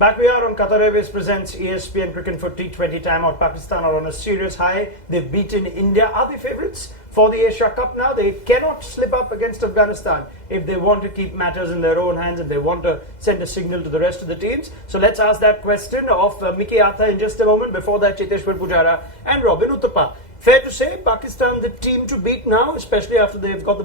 Back we are on Qatar Airways presents ESPN Cricket for T20 timeout. Pakistan are on a serious high. They've beaten India. Are they favourites for the Asia Cup now? They cannot slip up against Afghanistan if they want to keep matters in their own hands, if they want to send a signal to the rest of the teams. So let's ask that question of Mickey Arthur in just a moment. Before that, Cheteshwar Pujara and Robin Uthappa. Fair to say, Pakistan the team to beat now, especially after they've got the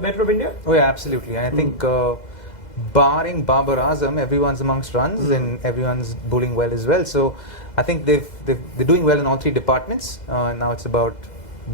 better of India? Oh yeah, absolutely. I think barring Babar Azam, everyone's amongst runs and everyone's bowling well as well. So I think they're doing well in all three departments. Now it's about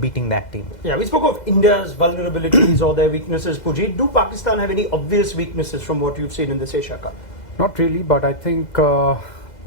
beating that team. Yeah, we spoke of India's vulnerabilities or their weaknesses. Puji, do Pakistan have any obvious weaknesses from what you've seen in this Asia Cup? Not really, but I think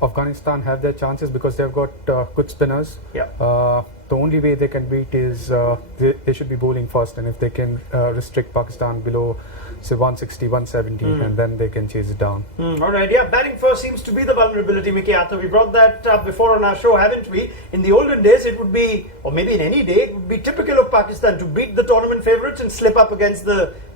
Afghanistan have their chances because they've got good spinners. Yeah. The only way they can beat is they should be bowling first, and if they can restrict Pakistan below, say, 160, 170, and then they can chase it down. All right, yeah, batting first seems to be the vulnerability, Mickey Arthur. We brought that up before on our show, haven't we? In the olden days, it would be, or maybe in any day, it would be typical of Pakistan to beat the tournament favourites and slip up against the,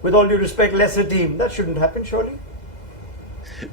with all due respect, lesser team. That shouldn't happen, surely?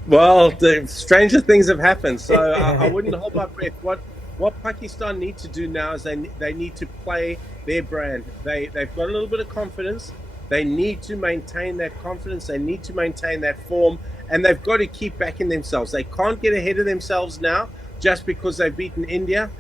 Well, the stranger things have happened, so I wouldn't hold my breath. What Pakistan need to do now is they need to play their brand. They've got a little bit of confidence. They need to maintain that confidence. They need to maintain that form, and they've got to keep backing themselves. They can't get ahead of themselves now just because they've beaten India.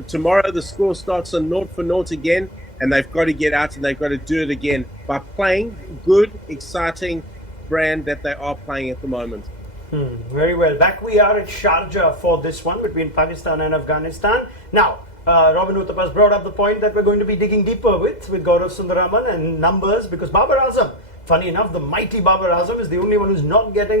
Tomorrow the score starts on 0-0 again, and they've got to get out and they've got to do it again by playing good, exciting brand that they are playing at the moment. Very well. Back we are at Sharjah for this one between Pakistan and Afghanistan. Now, Robin Uthappa has brought up the point that we're going to be digging deeper with Gaurav Sundararaman and numbers, because Babar Azam, funny enough, the mighty Babar Azam is the only one who's not getting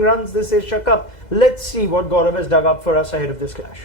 runs this Asia Cup. Let's see what Gaurav has dug up for us ahead of this clash.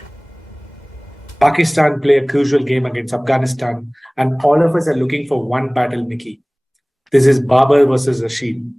Pakistan play a crucial game against Afghanistan, and all of us are looking for one battle, Mickey. This is Babar versus Rashid.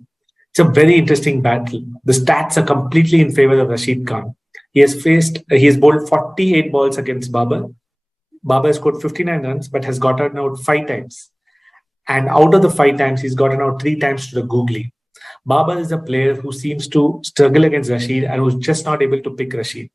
It's a very interesting battle. The stats are completely in favor of Rashid Khan. He has bowled 48 balls against Babar. Babar has scored 59 runs, but has gotten out 5 times. And out of the 5 times, he's gotten out 3 times to the googly. Babar is a player who seems to struggle against Rashid and who's just not able to pick Rashid.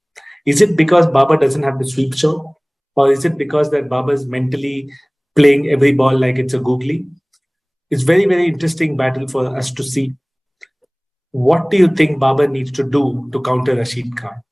Is it because Babar doesn't have the sweep shot? Or is it because that Babar is mentally playing every ball like it's a googly? It's very, very interesting battle for us to see. What do you think Babar needs to do to counter Rashid Khan?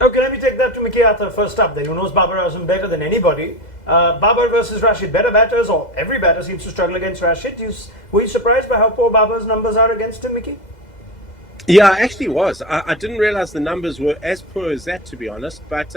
Okay, let me take that to Mickey Arthur first up then, who knows Babar Azam better than anybody. Babar versus Rashid, better batters, or every batter seems to struggle against Rashid. Were you surprised by how poor Babar's numbers are against him, Mickey? Yeah, I actually was. I didn't realize the numbers were as poor as that, to be honest. But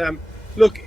look,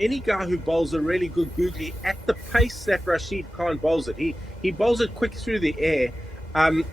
any guy who bowls a really good googly at the pace that Rashid Khan bowls it, he bowls it quick through the air.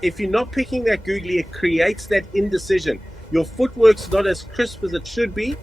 If you're not picking that googly, it creates that indecision. Your footwork's not as crisp as it should be,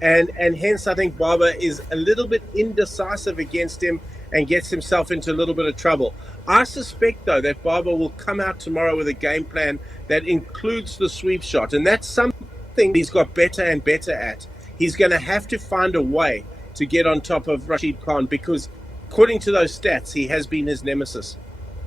and hence I think Babar is a little bit indecisive against him and gets himself into a little bit of trouble. I suspect, though, that Babar will come out tomorrow with a game plan that includes the sweep shot, and that's something he's got better and better at. He's going to have to find a way to get on top of Rashid Khan because, according to those stats, he has been his nemesis.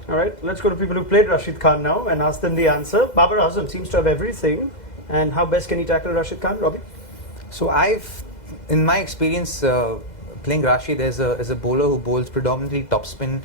All right, let's go to people who played Rashid Khan now and ask them the answer. Babar Azam seems to have everything. And how best can he tackle Rashid Khan, Robbie? So in my experience playing Rashid as a bowler who bowls predominantly topspin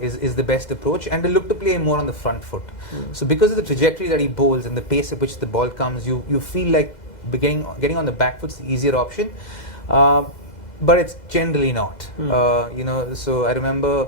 is the best approach, and they look to play him more on the front foot. So because of the trajectory that he bowls and the pace at which the ball comes, you feel like getting on the back foot's the easier option. But it's generally not. So I remember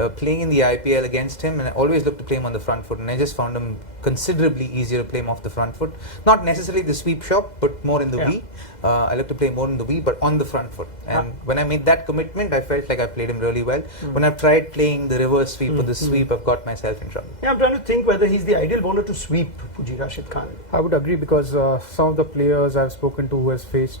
playing in the IPL against him, and I always looked to play him on the front foot, and I just found him considerably easier to play him off the front foot. Not necessarily the sweep shot, but more in the V. I looked to play more in the V, but on the front foot. And when I made that commitment, I felt like I played him really well. When I've tried playing the reverse sweep or the sweep, I've got myself in trouble. Yeah, I'm trying to think whether he's the ideal bowler to sweep Puji Rashid Khan. I would agree because some of the players I've spoken to who has faced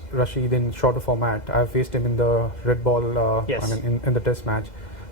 Rashid in shorter format, I've faced him in the red ball in the test match.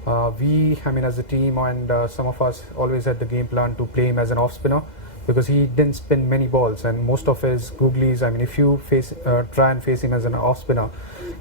As a team and some of us always had the game plan to play him as an off spinner because he didn't spin many balls, and most of his googlies, if you try and face him as an off spinner,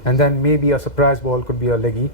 and then maybe a surprise ball could be a leggy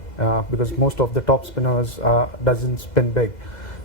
because most of the top spinners doesn't spin big.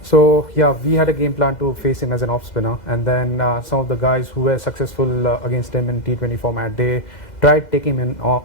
So yeah, we had a game plan to face him as an off spinner, and then some of the guys who were successful against him in T20 format, they tried taking him on,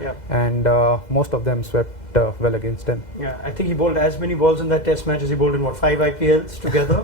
Yeah. and most of them swept well against him. Yeah, I think he bowled as many balls in that test match as he bowled in 5 IPLs together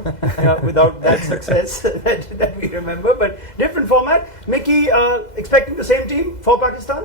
without that success that we remember. But different format. Mickey, expecting the same team for Pakistan?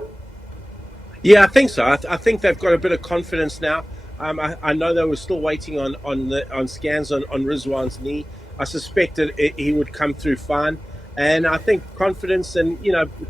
Yeah, I think so. I think they've got a bit of confidence now. I know they were still waiting on scans on Rizwan's knee. I suspected he would come through fine, and I think confidence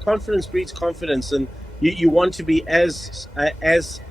confidence breeds confidence, and you want to be as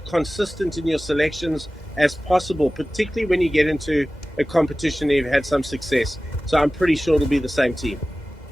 consistent in your selections as possible, particularly when you get into a competition and you've had some success. So I'm pretty sure it'll be the same team.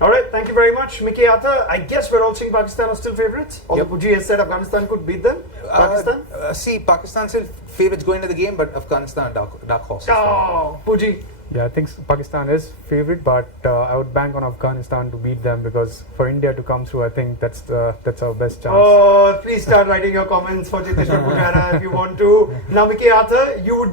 All right, thank you very much, Mickey Arthur. I guess we're all saying Pakistan are still favourites. Although Yep. Puji has said Afghanistan could beat them. Pakistan? See, Pakistan still favourites going into the game, but Afghanistan dark horses. Oh, Puji. Yeah, I think Pakistan is favourite, but I would bank on Afghanistan to beat them, because for India to come through, I think that's our best chance. Oh, please start writing your comments for Cheteshwar Pujara if you want to. Now, Mickey Arthur, you would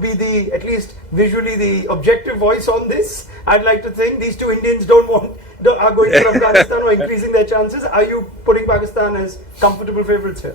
be at least visually the objective voice on this. I'd like to think these two Indians are going for Afghanistan or increasing their chances. Are you putting Pakistan as comfortable favourites here?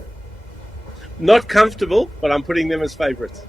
Not comfortable, but I'm putting them as favourites.